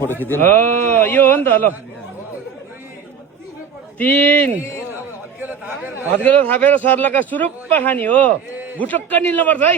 photo खिच्दैन यो हो नि त ल 3 हत्केलो थापेर सर्लका सुरुप्पा खानी हो गुटक्क निल्नुपर्छ है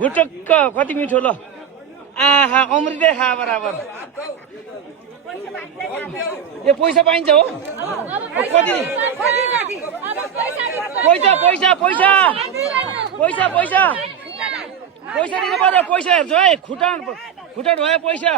गुटक्क कति मिठो ल आहा अमृतै खा बराबर यो पैसा पाइन्छ हो कति पैसा पैसा पैसा पैसा पैसा पैसा दिनु पर्यो पैसा हेर्छु है खुट्टा भयो पैसा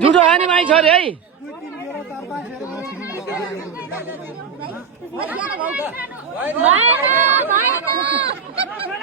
जुठो खाने माइ छ अरे है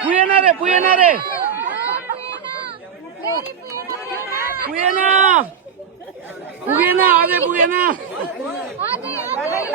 पुगेन रे पुगेन रे पुगेन पुगेन अझै पुगेन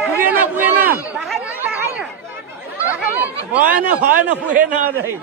पुगेन पुगेन भएन भएन पुगेन अझै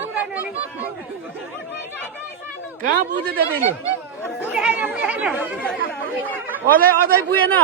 कहाँ पुग्यो त त्यसले अझै अझै पुगेन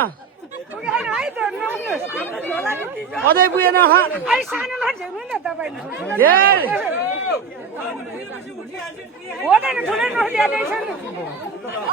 अझै पुगेन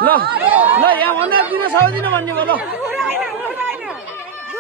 ल ल यहाँ भन्दा दिन सक्दिनँ भन्ने भयो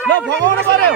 ल फकाउनु पर्यो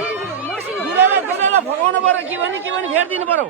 दुरालाई फकाउनु पर्यो के भने फेरिदिनु पर्यो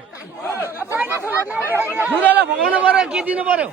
दुरालाई फकाउनु पर्यो के दिनु पर्यो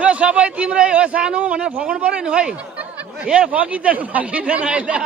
यो सबै तिम्रै हो सानो भनेर फकाउनु पर्यो नि खै ए फकिँदैन अहिले